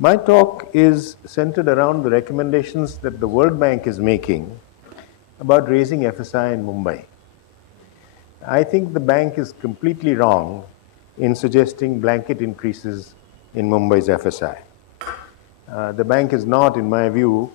My talk is centered around the recommendations that the World Bank is making about raising FSI in Mumbai. I think the bank is completely wrong in suggesting blanket increases in Mumbai's FSI. The bank is not, in my view,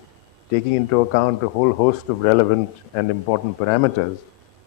taking into account a whole host of relevant and important parameters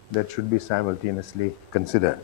that should be simultaneously considered.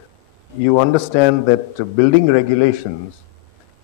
You understand that building regulations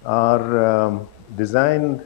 are designed,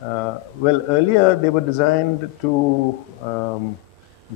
well, earlier they were designed to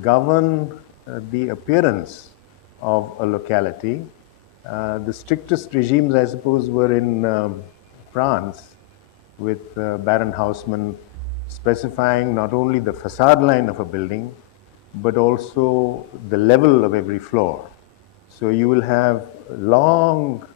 govern the appearance of a locality. The strictest regimes, I suppose, were in France, with Baron Haussmann specifying not only the facade line of a building, but also the level of every floor. So you will have long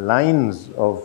lines of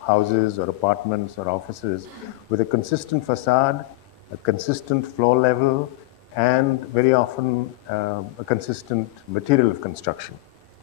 houses or apartments or offices with a consistent facade, a consistent floor level, and very often a consistent material of construction.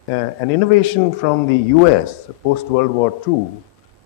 An innovation from the US post-World War II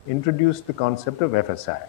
introduced the concept of FSI.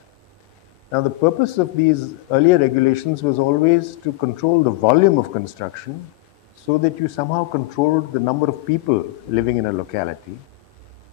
Now, the purpose of these earlier regulations was always to control the volume of construction so that you somehow controlled the number of people living in a locality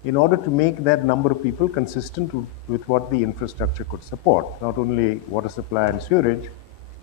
in order to make that number of people consistent with what the infrastructure could support, not only water supply and sewerage,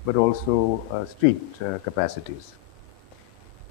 but also street capacities.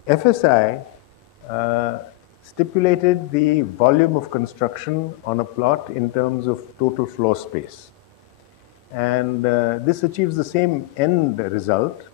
FSI stipulated the volume of construction on a plot in terms of total floor space. And this achieves the same end result,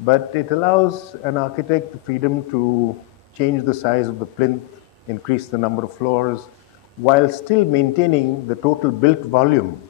but it allows an architect the freedom to change the size of the plinth, increase the number of floors, while still maintaining the total built volume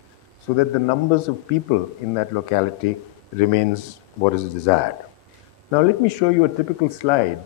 so that the numbers of people in that locality remains what is desired. Now let me show you a typical slide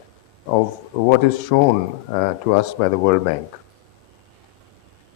of what is shown to us by the World Bank.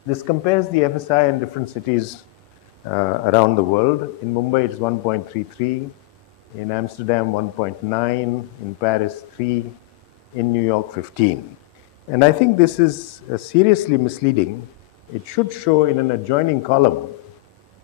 This compares the FSI in different cities around the world. In Mumbai, it's 1.33, in Amsterdam, 1.9, in Paris, 3, in New York, 15. And I think this is seriously misleading. It should show in an adjoining column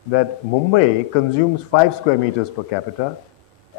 that Mumbai consumes 5 square meters per capita,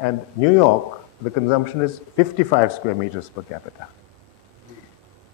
and New York, the consumption is 55 square meters per capita.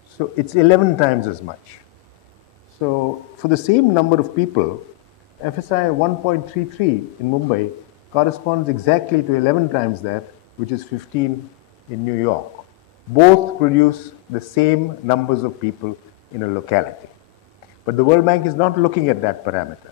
So it's 11 times as much. So for the same number of people, FSI 1.33 in Mumbai corresponds exactly to 11 times that, which is 15 in New York. Both produce the same numbers of people in a locality. But the World Bank is not looking at that parameter.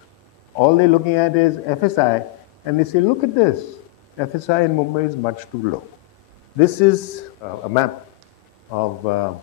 All they're looking at is FSI, and they say, look at this. FSI in Mumbai is much too low. This is a map of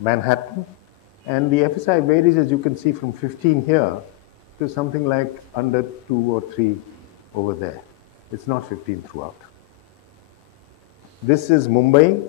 Manhattan, and the FSI varies, as you can see, from 15 here to something like under 2 or 3 over there. It's not 15 throughout. This is Mumbai,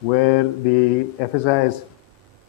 where the FSI is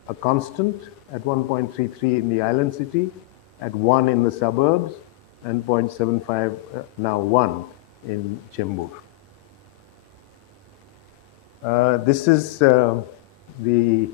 a constant at 1.33 in the island city, at 1 in the suburbs, and 0.75, now 1 in Chembur. This is the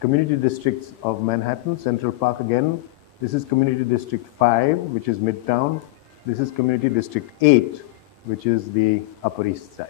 community districts of Manhattan, Central Park again. This is Community District 5, which is Midtown. This is Community District 8, which is the Upper East Side.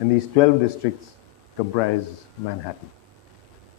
And these 12 districts comprise Manhattan.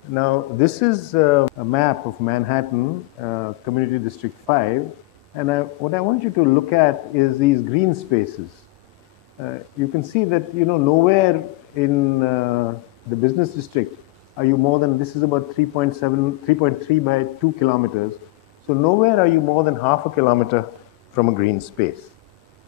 Now, this is a map of Manhattan, Community District 5, and what I want you to look at is these green spaces. You can see that, nowhere in the business district are you more than, this is about 3.3 by 2 kilometers. So nowhere are you more than half a kilometer from a green space.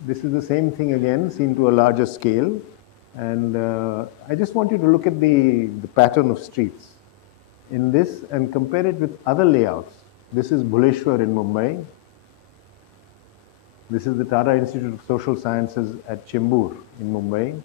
This is the same thing again, seen to a larger scale. And I just want you to look at the pattern of streets in this and compare it with other layouts. This is Bhuleshwar in Mumbai. This is the Tata Institute of Social Sciences at Chembur in Mumbai.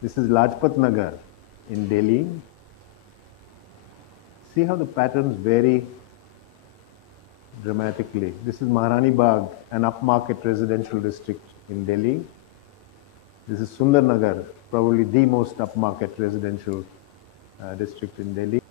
This is Lajpat Nagar in Delhi. See how the patterns vary dramatically. This is Maharani Bagh, an upmarket residential district in Delhi. This is Sundar Nagar, probably the most upmarket residential district in Delhi.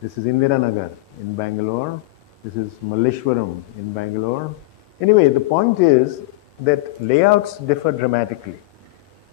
This is Indira Nagar in Bangalore. This is Malleshwaram in Bangalore. Anyway, the point is that layouts differ dramatically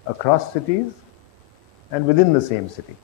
across cities and within the same city.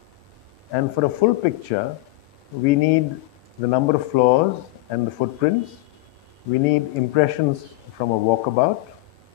And for a full picture, we need the number of floors and the footprints. We need impressions from a walkabout.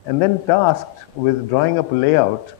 And then tasked with drawing up a layout,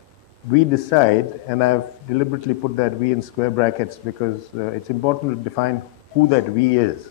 we decide, and I've deliberately put that we in square brackets because it's important to define who that we is.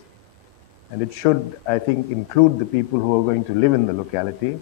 And it should, I think, include the people who are going to live in the locality.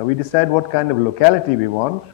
We decide what kind of locality we want,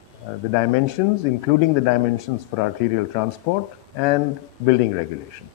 the dimensions, including the dimensions for arterial transport, and building regulations.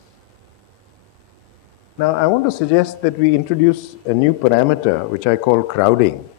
Now, I want to suggest that we introduce a new parameter, which I call crowding.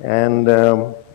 And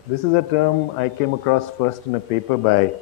this is a term I came across first in a paper by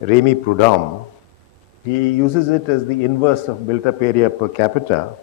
Rémy Prudhomme. He uses it as the inverse of built-up area per capita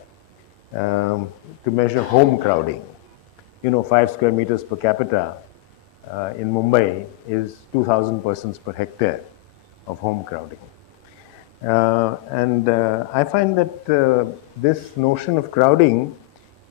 to measure home crowding. 5 square meters per capita in Mumbai is 2,000 persons per hectare of home crowding. I find that this notion of crowding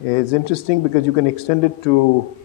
is interesting because you can extend it to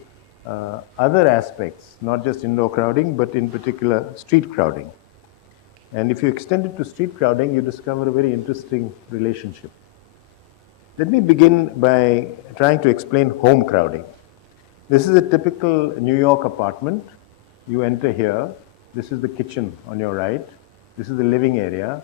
other aspects, not just indoor crowding, but in particular street crowding. And if you extend it to street crowding, you discover a very interesting relationship. Let me begin by trying to explain home crowding. This is a typical New York apartment. You enter here. This is the kitchen on your right. This is the living area.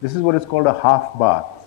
This is what is called a half bath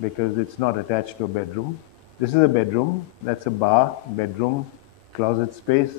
because it's not attached to a bedroom. This is a bedroom. That's a bath, bedroom, closet space,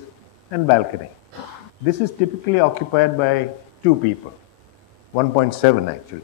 and balcony. This is typically occupied by 2 people, 1.7 actually.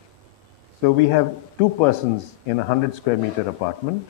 So we have 2 persons in a 100 square meter apartment.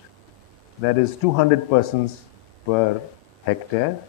That is 200 persons per hectare.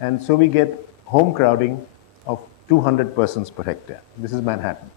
And so we get home crowding of 200 persons per hectare. This is Manhattan.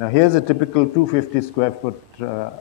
Now here's a typical 250 square foot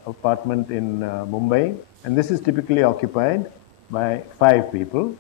apartment in Mumbai. And this is typically occupied by 5 people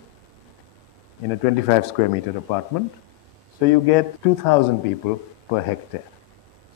in a 25 square meter apartment. So you get 2,000 people per hectare.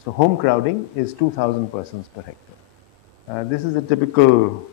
So home crowding is 2,000 persons per hectare. This is a typical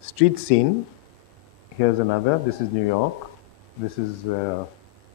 street scene. Here's another. This is New York. This is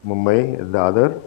Mumbai, the other.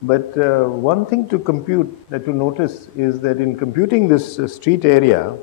But one thing to notice is that in computing this street area,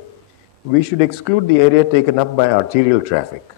we should exclude the area taken up by arterial traffic.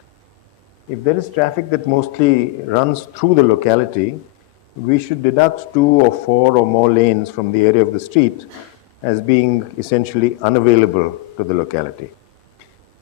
If there is traffic that mostly runs through the locality, we should deduct 2 or 4 or more lanes from the area of the street as being essentially unavailable to the locality.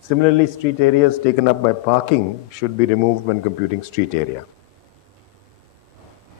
Similarly, street areas taken up by parking should be removed when computing street area.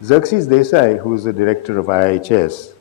Xerxes Desai, who is the director of IIHS,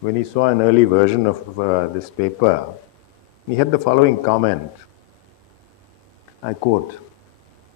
when he saw an early version of this paper, he had the following comment. I quote,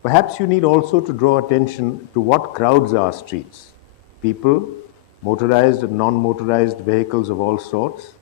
"Perhaps you need also to draw attention to what crowds our streets. People, motorized and non-motorized vehicles of all sorts,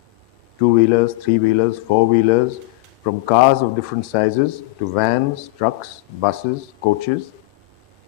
2-wheelers, 3-wheelers, 4-wheelers, from cars of different sizes to vans, trucks, buses, coaches,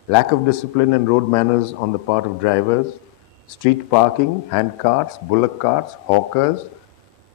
lack of discipline and road manners on the part of drivers, street parking, hand carts, bullock carts, hawkers,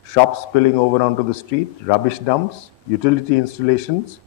shops spilling over onto the street, rubbish dumps, utility installations,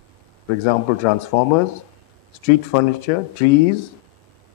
for example, transformers, street furniture, trees,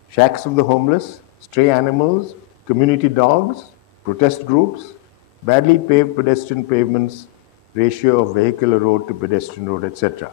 shacks of the homeless, stray animals, community dogs, protest groups, badly paved pedestrian pavements, ratio of vehicular road to pedestrian road, etc.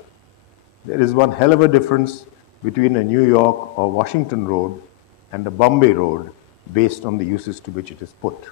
There is one hell of a difference between a New York or Washington road and a Bombay road based on the uses to which it is put."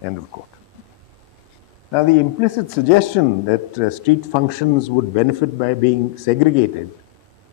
End of quote. Now, the implicit suggestion that street functions would benefit by being segregated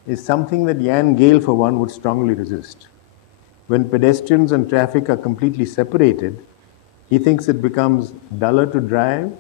is something that Jan Gehl, for one, would strongly resist. When pedestrians and traffic are completely separated, he thinks it becomes duller to drive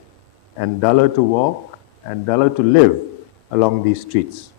and duller to walk and duller to live along these streets.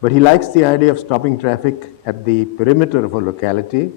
But he likes the idea of stopping traffic at the perimeter of a locality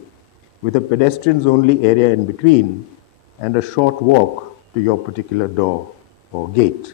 with a pedestrians-only area in between and a short walk to your particular door or gate.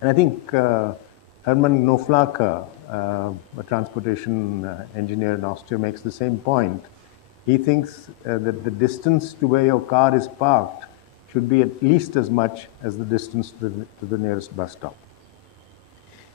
And I think Herman Knoflacher, a transportation engineer in Austria, makes the same point. He thinks that the distance to where your car is parked should be at least as much as the distance to the nearest bus stop.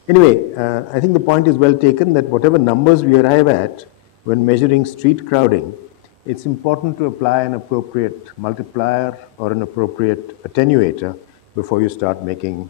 Anyway, I think the point is well taken that whatever numbers we arrive at when measuring street crowding, it's important to apply an appropriate multiplier or an appropriate attenuator before you start making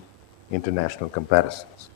international comparisons.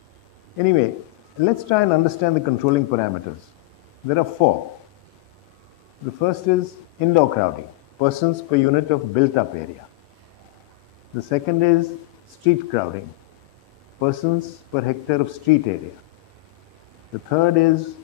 Anyway, let's try and understand the controlling parameters. There are 4. The first is indoor crowding, persons per unit of built-up area. The second is street crowding, persons per hectare of street area. The third is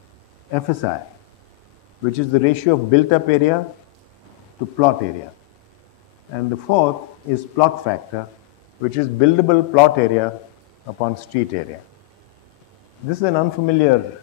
FSI, which is the ratio of built-up area to plot area. And the fourth is plot factor, which is buildable plot area upon street area. This is an unfamiliar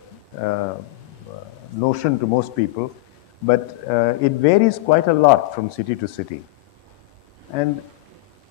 notion to most people, but it varies quite a lot from city to city. And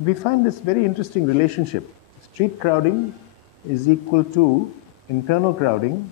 we find this very interesting relationship. Street crowding is equal to internal crowding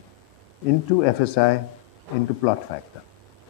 into FSI into plot factor.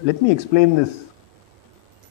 Let me explain this.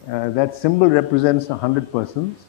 That symbol represents 100 persons.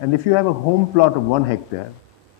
And if you have a home plot of 1 hectare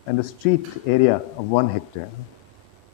and a street area of 1 hectare,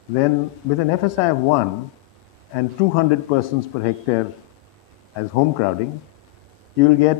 then with an FSI of 1 and 200 persons per hectare as home crowding, you will get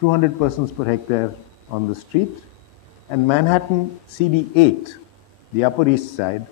200 persons per hectare on the street. And Manhattan CD8, the Upper East Side,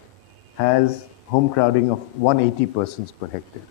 has home crowding of 180 persons per hectare.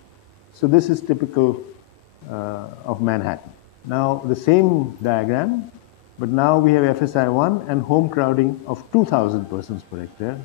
So this is typical of Manhattan. Now the same diagram, but now we have FSI 1 and home crowding of 2,000 persons per hectare.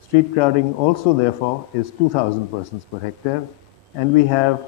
Street crowding also therefore is 2,000 persons per hectare. And we have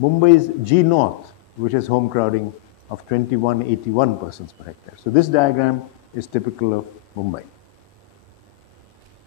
Mumbai's G North, which has home crowding of 2181 persons per hectare. So this diagram is typical of Mumbai.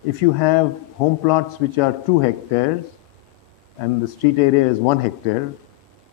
If you have home plots which are 2 hectares and the street area is 1 hectare,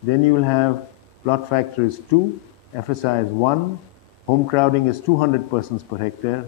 then you will have plot factor is 2, FSI is 1, home crowding is 200 persons per hectare,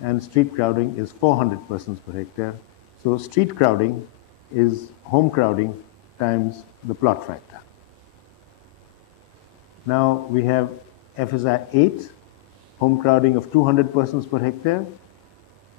and street crowding is 400 persons per hectare. So street crowding is home crowding times the plot factor. Now we have FSI 8, home crowding of 200 persons per hectare.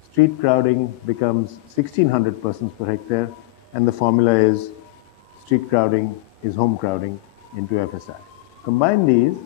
Street crowding becomes 1600 persons per hectare, and the formula is street crowding is home crowding into FSI. Combine these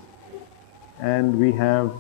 and we have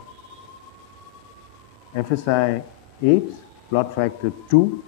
FSI 8, plot factor 2,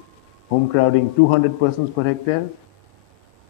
home crowding 200 persons per hectare,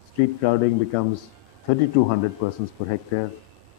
street crowding becomes 3200 persons per hectare,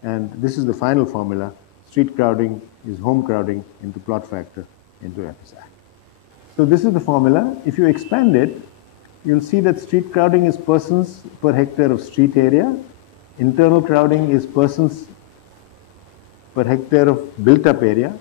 and this is the final formula. Street crowding is home crowding into plot factor into FSI. So this is the formula. If you expand it, you'll see that street crowding is persons per hectare of street area, internal crowding is persons per hectare of built-up area,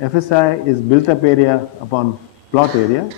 FSI is built-up area upon plot area,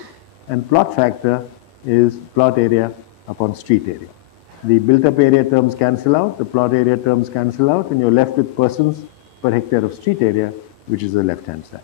and plot factor is plot area upon street area. The built-up area terms cancel out, the plot area terms cancel out, and you're left with persons per hectare of street area, which is the left-hand side.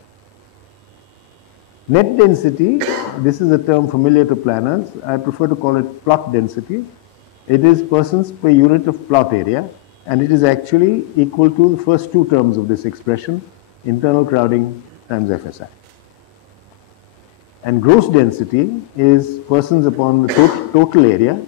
Net density, this is a term familiar to planners. I prefer to call it plot density. It is persons per unit of plot area, and it is actually equal to the first 2 terms of this expression, internal crowding times FSI. And gross density is persons upon the total area,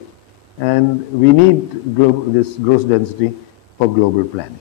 and we need this gross density for global planning.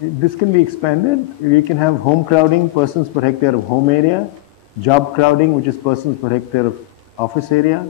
This can be expanded. We can have home crowding, persons per hectare of home area, job crowding, which is persons per hectare of office area,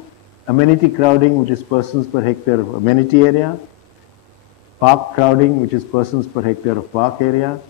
amenity crowding, which is persons per hectare of amenity area, park crowding, which is persons per hectare of park area,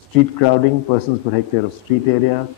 street crowding, persons per hectare of street area,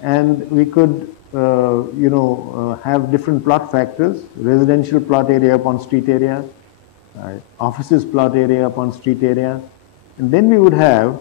and we could have different plot factors: residential plot area upon street area, offices plot area upon street area, and then we would have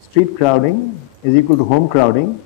street crowding is equal to home crowding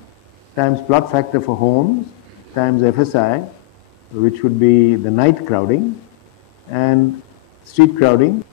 times plot factor for homes times FSI, which would be the night crowding, and street crowding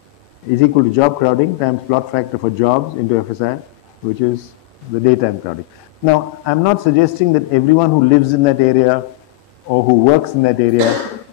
is equal to job crowding times plot factor for jobs into FSI, which is the daytime crowding. Now, I'm not suggesting that everyone who lives in that area or who works in that area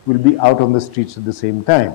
will be out on the streets at the same time.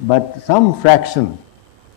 But some fraction,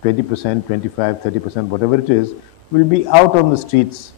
20%, 25%, 30%, whatever it is, will be out on the streets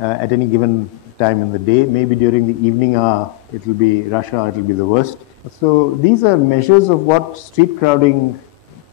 at any given time in the day. Maybe during the evening hour, it will be rush hour, it will be the worst. So these are measures of what street crowding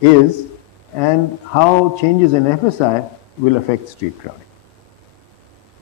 is and how changes in FSI will affect street crowding.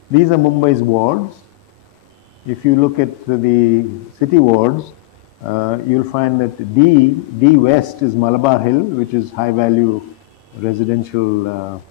These are Mumbai's wards. If you look at the city wards, you'll find that D West is Malabar Hill, which is high value residential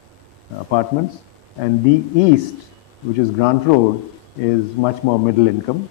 apartments, and D East, which is Grant Road, is much more middle income.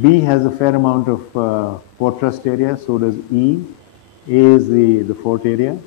B has a fair amount of Port Trust area, so does E. A is the fort area.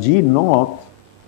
G North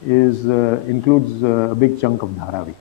includes a big chunk of Dharavi.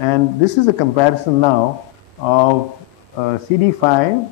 And this is a comparison now of CD5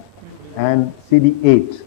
and CD8.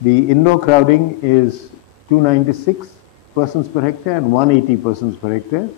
The indoor crowding is 296 persons per hectare and 180 persons per hectare.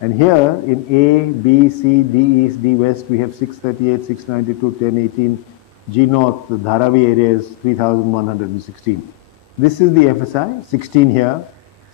And here in A, B, C, D East, D West, we have 638, 692, 1018. G North, the Dharavi area is 3,116. This is the FSI, 16 here,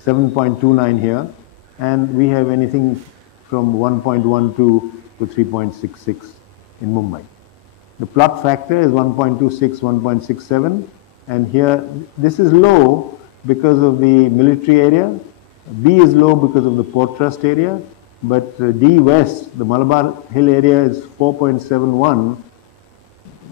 7.29 here, and we have anything from 1.12 to 3.66 in Mumbai. The plot factor is 1.26, 1.67, and here this is low because of the military area. B is low because of the Port Trust area, but D West, the Malabar Hill area, is 4.71,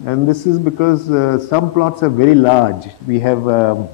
and this is because some plots are very large. We have the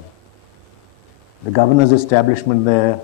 governor's establishment there,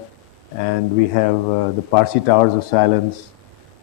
and we have the Parsi Towers of Silence.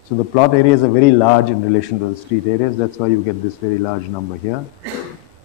So the plot areas are very large in relation to the street areas. That's why you get this very large number here.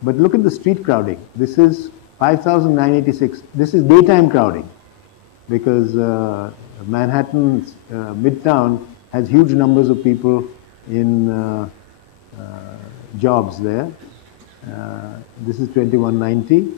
But look at the street crowding. This is 5,986. This is daytime crowding because Manhattan Midtown has huge numbers of people in jobs there. This is 2190.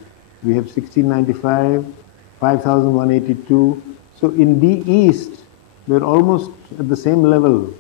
We have 1695, 5,182. So in D East, we're almost at the same level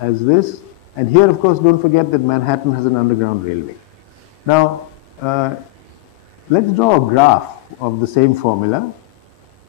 as this. And here, of course, don't forget that Manhattan has an underground railway. Now, let's draw a graph of the same formula.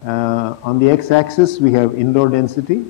On the x-axis, we have indoor density.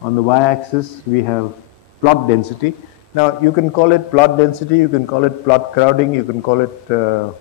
On the y-axis, we have plot density. Now, you can call it plot density, you can call it plot crowding, you can call it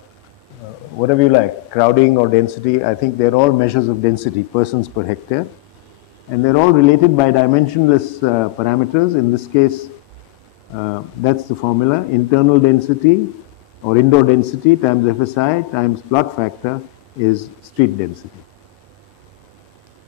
whatever you like, crowding or density. I think they're all measures of density, persons per hectare. And they're all related by dimensionless parameters. In this case, that's the formula. Internal density or indoor density times FSI times plot factor is street density.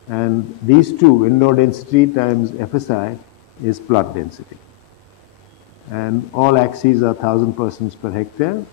And these two, indoor density times FSI, is plot density. And all axes are 1,000 persons per hectare.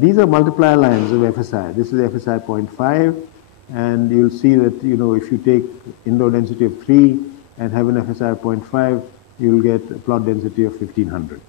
These are multiplier lines of FSI. This is FSI 0.5. And you'll see that, if you take indoor density of 3 and have an FSI of 0.5, you'll get a plot density of 1,500.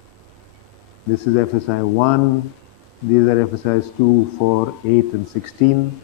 This is FSI 1. These are FSIs 2, 4, 8, and 16.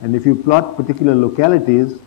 And if you plot particular localities,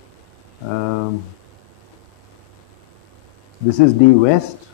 this is D West.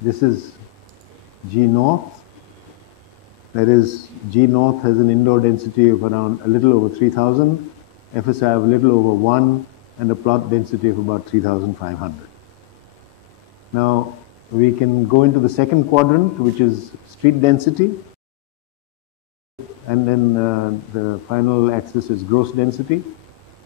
This is G North. That is, G North has an indoor density of around a little over 3,000, FSI of a little over 1, and a plot density of about 3,500. Now, we can go into the second quadrant, which is street density. And then the final axis is gross density.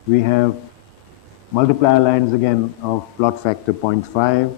We have multiplier lines again of plot factor 0.5,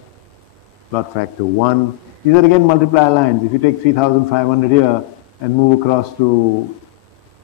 plot factor 1. These are again multiplier lines. If you take 3,500 here and move across to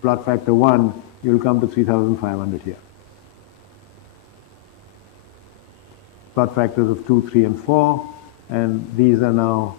plot factor 1, you'll come to 3,500 here. Plot factors of 2, 3, and 4. And these are now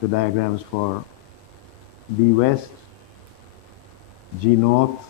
the diagrams for D West, G North,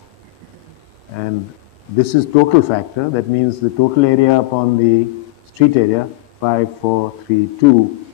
and this is total factor. That means the total area upon the street area, 5, 4, 3, 2.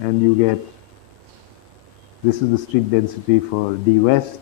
And you get, this is the street density for D West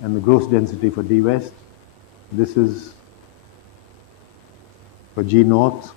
and the gross density for D West. This is for G North.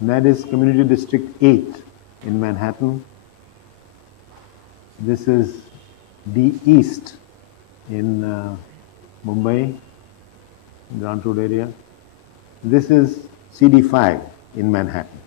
And that is Community District 8 in Manhattan. This is D East in Mumbai. Grant Road area. This is CD5 in Manhattan.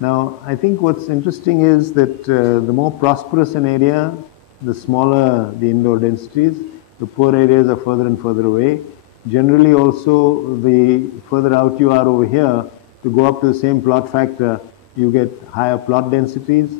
Now, I think what's interesting is that the more prosperous an area, the smaller the indoor densities, the poor areas are further and further away. Generally also, the further out you are over here, to go up to the same plot factor, you get higher plot densities.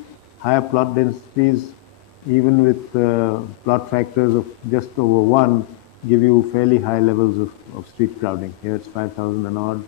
Higher plot densities, even with plot factors of just over 1, give you fairly high levels of street crowding. Here it's 5,000 and odd.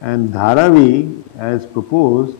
And Dharavi, as proposed,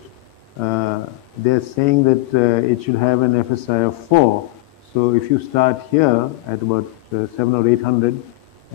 they're saying that it should have an FSI of 4. So if you start here at about 700 or 800,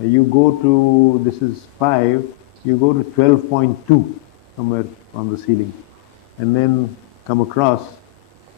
you go to, this is 5, you go to 12.2 somewhere on the ceiling. And then come across,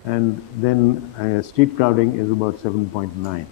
and then street crowding is about 7.9.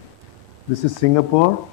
This is Singapore,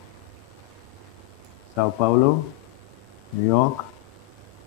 Sao Paulo, New York.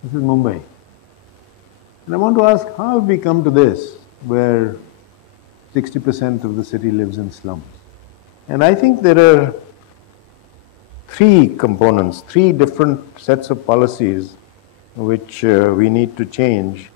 This is Mumbai. And I want to ask, how have we come to this, where 60% of the city lives in slums? And I think there are 3 components, 3 different sets of policies which we need to change.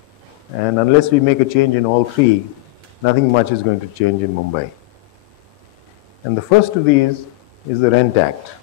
And unless we make a change in all 3, nothing much is going to change in Mumbai. And the first of these is the Rent Act.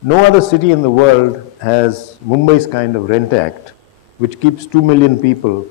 No other city in the world has Mumbai's kind of Rent Act, which keeps 2 million people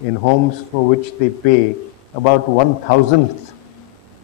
in homes for which they pay about 1,000th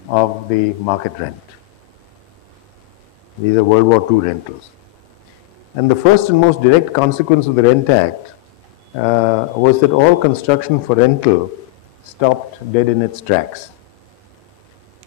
of the market rent. These are World War II rentals. And the first and most direct consequence of the Rent Act was that all construction for rental stopped dead in its tracks.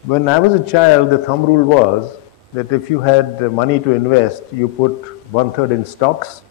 When I was a child, the thumb rule was that if you had money to invest, you put 1/3 in stocks,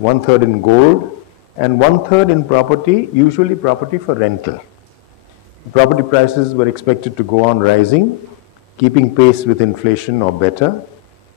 1/3 in gold, and 1/3 in property, usually property for rental. Property prices were expected to go on rising, keeping pace with inflation or better,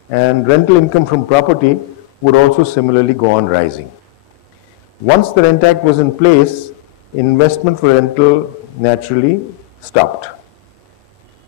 and rental income from property would also similarly go on rising. Once the Rent Act was in place, investment for rental naturally stopped.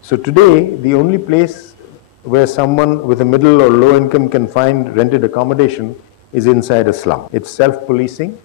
So today, the only place where someone with a middle or low income can find rented accommodation is inside a slum. It's self-policing.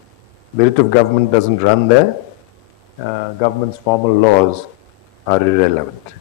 The writ of government doesn't run there. Government's formal laws are irrelevant.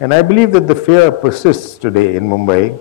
And I believe that the fear persists today in Mumbai,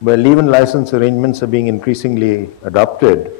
where leave and license arrangements are being increasingly adopted,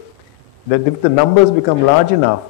that if the numbers become large enough,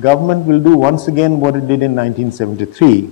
government will do once again what it did in 1973,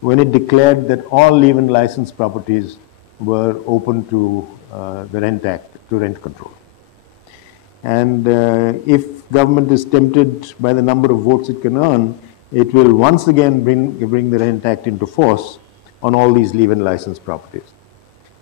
when it declared that all leave and license properties were open to the Rent Act, to rent control. And if government is tempted by the number of votes it can earn, it will once again bring the Rent Act into force on all these leave and license properties.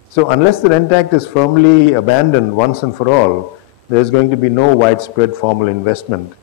So unless the Rent Act is firmly abandoned once and for all, there is going to be no widespread formal investment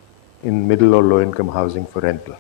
in middle or low income housing for rental.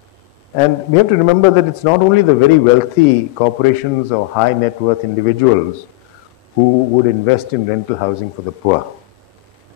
And we have to remember that it's not only the very wealthy corporations or high net worth individuals who would invest in rental housing for the poor.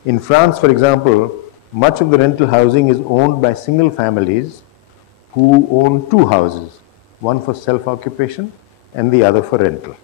In France, for example, much of the rental housing is owned by single families who own 2 houses, one for self-occupation and the other for rental.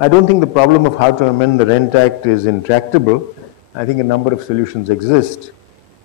I don't think the problem of how to amend the Rent Act is intractable. I think a number of solutions exist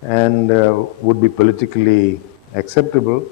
and would be politically acceptable.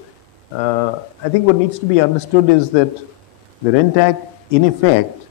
I think what needs to be understood is that the Rent Act, in effect,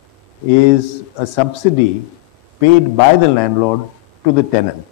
is a subsidy paid by the landlord to the tenant,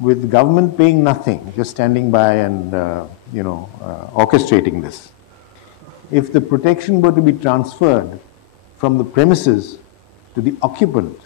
with government paying nothing, just standing by and orchestrating this. If the protection were to be transferred from the premises to the occupant,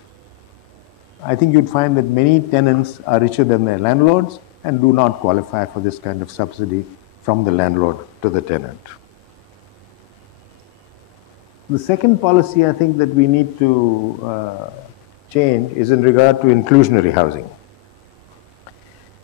I think you'd find that many tenants are richer than their landlords and do not qualify for this kind of subsidy from the landlord to the tenant. The second policy I think that we need to change is in regard to inclusionary housing.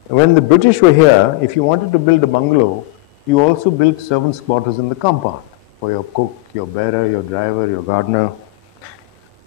When the British were here, if you wanted to build a bungalow, you also built servants' quarters in the compound for your cook, your bearer, your driver, your gardener.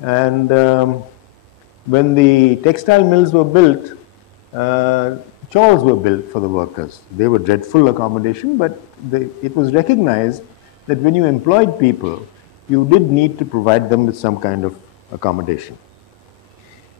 And when the textile mills were built, chores were built for the workers. They were dreadful accommodation, but it was recognized that when you employed people, you did need to provide them with some kind of accommodation.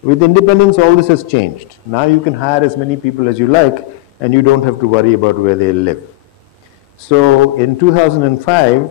With independence, all this has changed. Now you can hire as many people as you like, and you don't have to worry about where they live. So in 2005,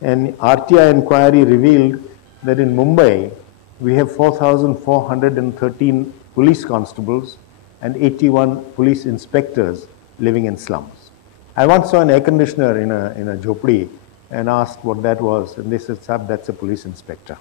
an RTI inquiry revealed that in Mumbai, we have 4,413 police constables and 81 police inspectors living in slums. I once saw an air conditioner in a jhopdi and asked what that was, and they said, "Sab, that's a police inspector."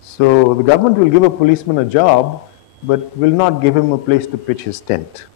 So the government will give a policeman a job, but will not give him a place to pitch his tent.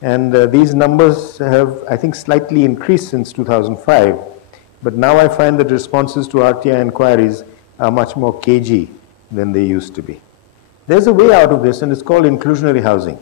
And these numbers have, I think, slightly increased since 2005, but now I find that responses to RTI inquiries are much more cagey than they used to be. There's a way out of this, and it's called inclusionary housing.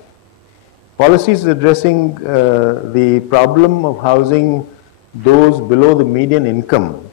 Policies addressing the problem of housing those below the median income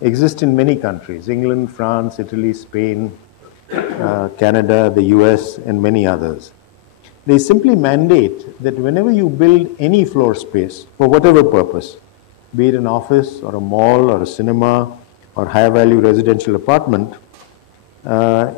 exist in many countries: England, France, Italy, Spain, Canada, the US, and many others. They simply mandate that whenever you build any floor space for whatever purpose, be it an office or a mall or a cinema or high value residential apartment,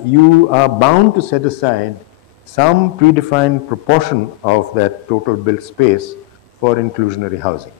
you are bound to set aside some predefined proportion of that total built space for inclusionary housing.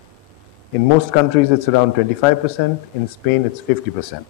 In most countries, it's around 25%. In Spain, it's 50%.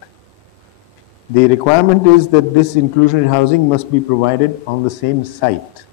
The requirement is that this inclusionary housing must be provided on the same site.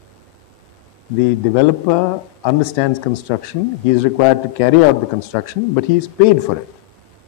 The developer understands construction. He is required to carry out the construction, but he is paid for it.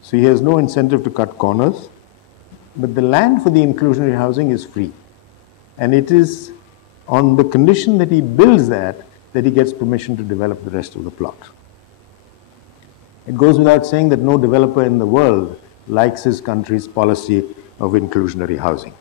So he has no incentive to cut corners. But the land for the inclusionary housing is free. And it is on the condition that he builds that he gets permission to develop the rest of the plot. It goes without saying that no developer in the world likes his country's policy of inclusionary housing.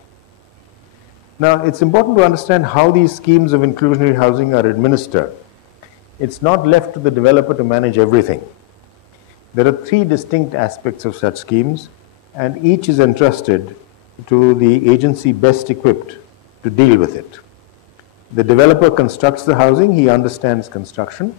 Now, it's important to understand how these schemes of inclusionary housing are administered. It's not left to the developer to manage everything. There are three distinct aspects of such schemes, and each is entrusted to the agency best equipped to deal with it. The developer constructs the housing, he understands construction.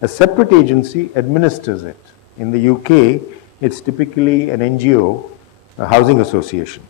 A separate agency administers it. In the UK, it's typically an NGO, a housing association.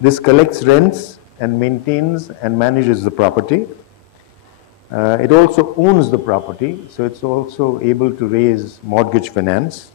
This collects rents and maintains and manages the property. It also owns the property, so it's also able to raise mortgage finance.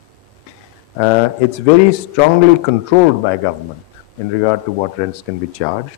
It's very strongly controlled by government in regard to what rents can be charged.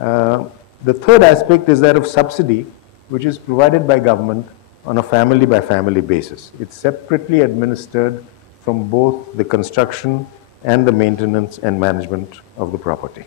The third aspect is that of subsidy, which is provided by government on a family by family basis. It's separately administered from both the construction and the maintenance and management of the property.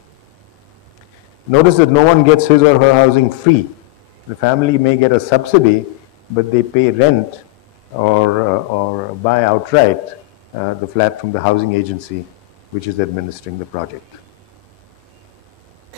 Notice that no one gets his or her housing free. The family may get a subsidy, but they pay rent or buy outright the flat from the housing agency which is administering the project.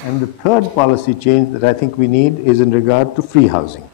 And the third policy change that I think we need is in regard to free housing.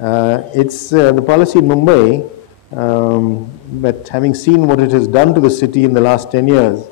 It's the policy in Mumbai, but having seen what it has done to the city in the last 10 years,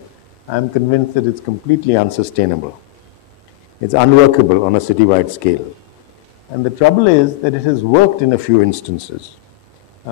I'm convinced that it's completely unsustainable. It's unworkable on a citywide scale. And the trouble is that it has worked in a few instances.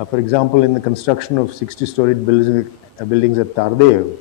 For example, in the construction of 60-storied buildings at Tardev,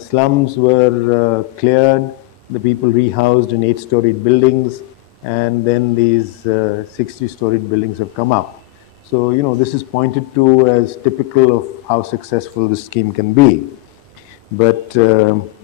slums were cleared, the people rehoused in 8-storied buildings, and then these 60-storied buildings have come up. So, you know, this is pointed to as typical of how successful this scheme can be. But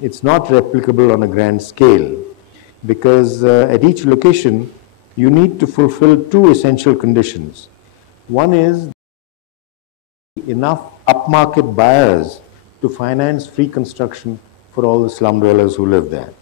it's not replicable on a grand scale, because at each location, you need to fulfill two essential conditions. One is enough upmarket buyers to finance free construction for all the slum dwellers who live there.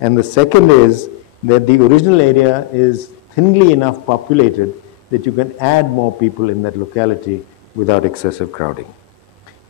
And the second is that the original area is thinly enough populated that you can add more people in that locality without excessive crowding.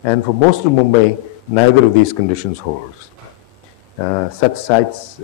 And for most of Mumbai, neither of these conditions holds. Such sites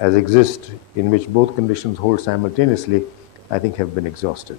as exist in which both conditions hold simultaneously, I think have been exhausted.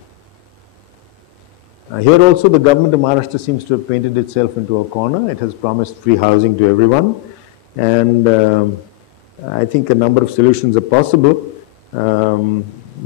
Here also the government of Maharashtra seems to have painted itself into a corner. It has promised free housing to everyone, and I think a number of solutions are possible,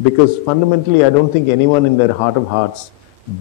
because fundamentally I don't think anyone in their heart of hearts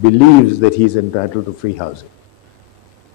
believes that he's entitled to free housing.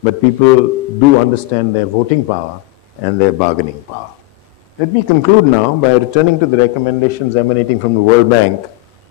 But people do understand their voting power and their bargaining power. Let me conclude now by returning to the recommendations emanating from the World Bank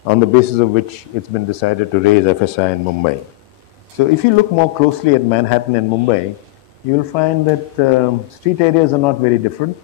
on the basis of which it's been decided to raise FSI in Mumbai. So if you look more closely at Manhattan and Mumbai, you will find that street areas are not very different.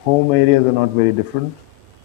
Home areas are not very different.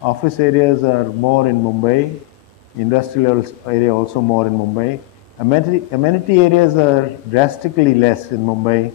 Office areas are more in Mumbai. Industrial area also more in Mumbai. Amenity areas are drastically less in Mumbai.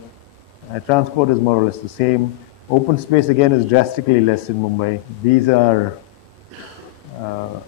Transport is more or less the same. Open space again is drastically less in Mumbai. These are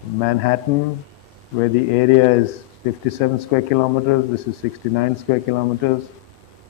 Manhattan, where the area is 57 square kilometers. This is 69 square kilometers.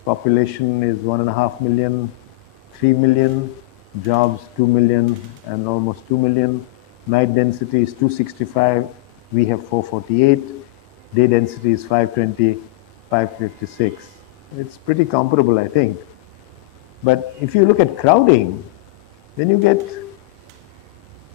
Population is 1.5 million, 3 million. Jobs 2 million and almost 2 million. Night density is 265. We have 448. Day density is 520, 556. It's pretty comparable, I think. But if you look at crowding, then you get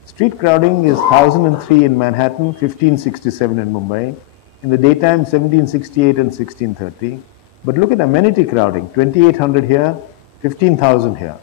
street crowding is 1003 in Manhattan, 1567 in Mumbai. In the daytime, 1768 and 1630. But look at amenity crowding, 2800 here, 15,000 here.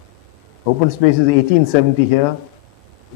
Open space is 1870 here,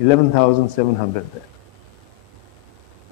11,700 there.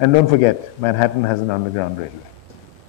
And don't forget, Manhattan has an underground railway.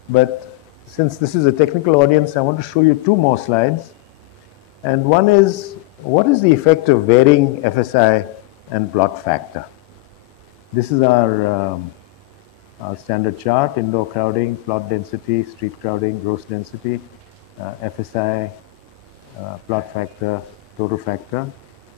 But since this is a technical audience, I want to show you two more slides. And one is, what is the effect of varying FSI and plot factor? This is our standard chart: indoor crowding, plot density, street crowding, gross density, FSI, plot factor, total factor.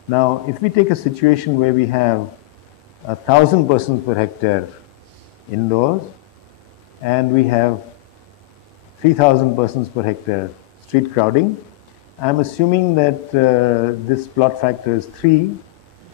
Now, if we take a situation where we have 1,000 persons per hectare indoors, and we have 3,000 persons per hectare street crowding, I'm assuming that this plot factor is 3,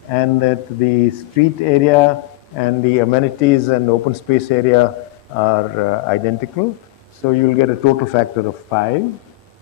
and that the street area and the amenities and open space area are identical. So you'll get a total factor of 5,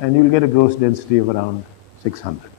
and you'll get a gross density of around 600.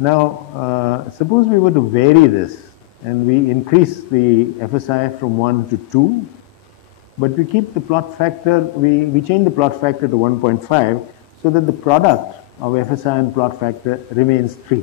Now, suppose we were to vary this, and we increase the FSI from 1 to 2, but we keep the plot factor, we change the plot factor to 1.5, so that the product of FSI and plot factor remains 3.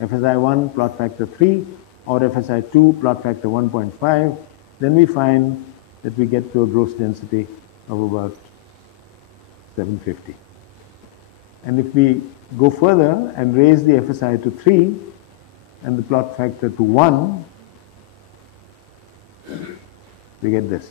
FSI 1, plot factor 3, or FSI 2, plot factor 1.5, then we find that we get to a gross density of about 750. And if we go further and raise the FSI to 3 and the plot factor to 1, we get this,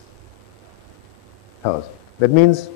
1,000. That means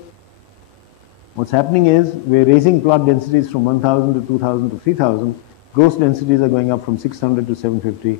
what's happening is we're raising plot densities from 1,000 to 2,000 to 3,000. Gross densities are going up from 600 to 750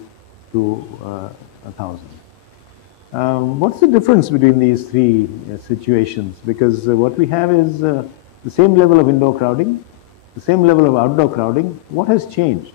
to 1,000. What's the difference between these three situations? Because what we have is the same level of indoor crowding, the same level of outdoor crowding. What has changed?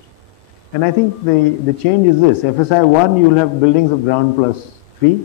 And I think the change is this. FSI 1, you'll have buildings of ground plus 3.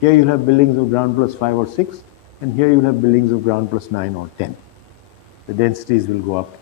Here you'll have buildings of ground plus 5 or 6. And here you'll have buildings of ground plus 9 or 10. The densities will go up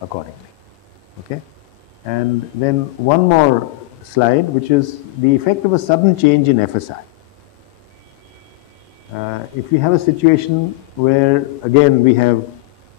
accordingly. Okay? And then one more slide, which is the effect of a sudden change in FSI. If we have a situation where, again, we have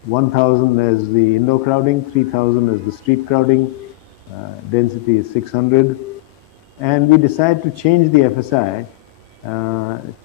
1,000 as the indoor crowding, 3,000 as the street crowding, density is 600, and we decide to change the FSI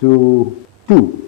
to 2.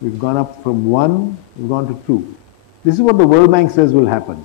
We've gone up from 1, we've gone to 2. This is what the World Bank says will happen.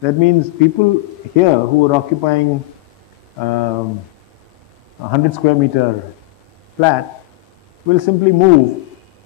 That means people here who are occupying 100 square meter flat will simply move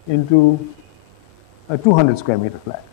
into a 200 square meter flat.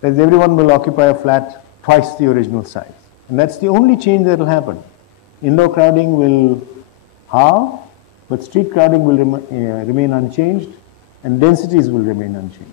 That is, everyone will occupy a flat twice the original size. And that's the only change that will happen. Indoor crowding will halve, but street crowding will remain unchanged, and densities will remain unchanged.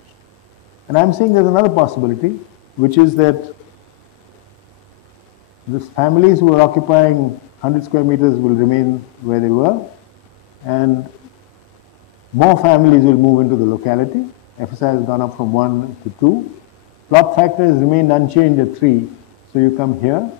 And I'm saying there's another possibility, which is that the families who are occupying 100 square meters will remain where they were, and more families will move into the locality. FSI has gone up from 1 to 2. Plot factor has remained unchanged at 3, so you come here,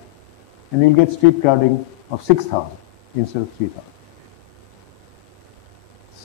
and you'll get street crowding of 6,000 instead of 3,000.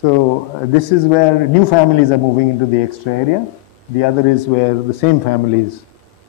So this is where new families are moving into the extra area. The other is where the same families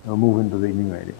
move into the new area.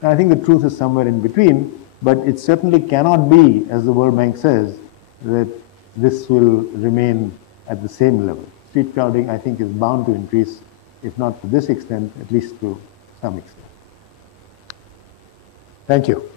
And I think the truth is somewhere in between, but it certainly cannot be, as the World Bank says, that this will remain at the same level. Street crowding, I think, is bound to increase, if not to this extent, at least to some extent. Thank you.